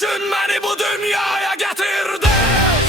üçün beni bu dünyaya getirdin?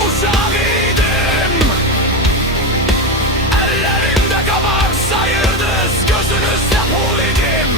Uşaq idim, ellerimde qabar sayırdız, gözünüzde pul idim.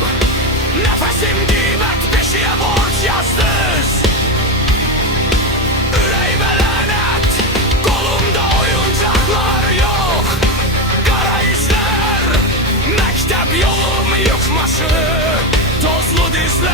Nefesim qiymət beşiyə borç yazdız. Ürəyimə lənət, qolumda oyuncaqlar yox. Qara izlər, məktəb yolum yıkmaşı, tozlu dizlər.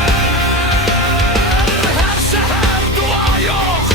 Hər səhər dua yox,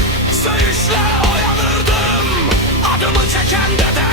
söyüşlə oyanırdım. Adımı çəkəndə də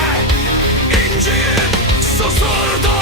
inciyib susurdum.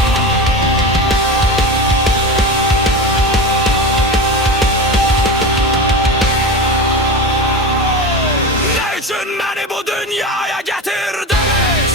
Üçün beni bu dünyaya getirdiniz?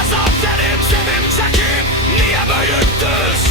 Əzab derim, sevim çəkib, niyə böyütdünüz?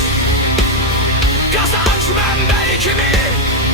Qazanç mənbəyi kimi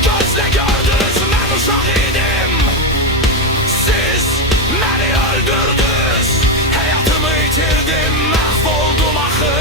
gözlə gördünüz. Mən uşaq idim, siz məni öldürdünüz. Həyatımı itirdim, məhv oldum axı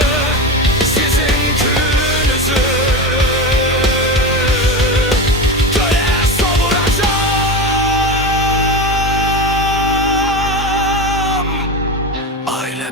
sizin külünüzü.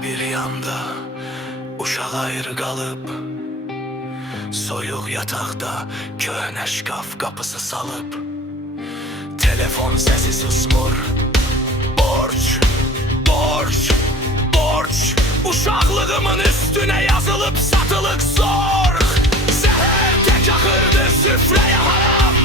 Bir yanda uşaq ayrı qalıb, soyuq yataqda köhnə şkaf qapısı salıb. Telefon səsi susmur, borc, borc, borc. Uşaqlığımın üstünə yazılıb satılıq zorx. Zəhər tək axırdı süfrəyə haram.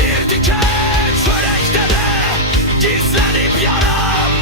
Bir tikə çörəkdə də gizlənib yaram.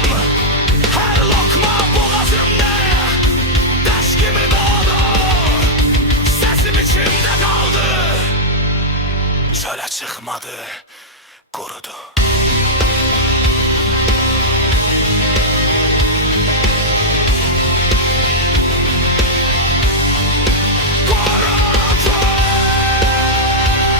Hər lokma boğazımda daş kimi doğdu. Səsim içimdə qaldı, çölə çıxmadı.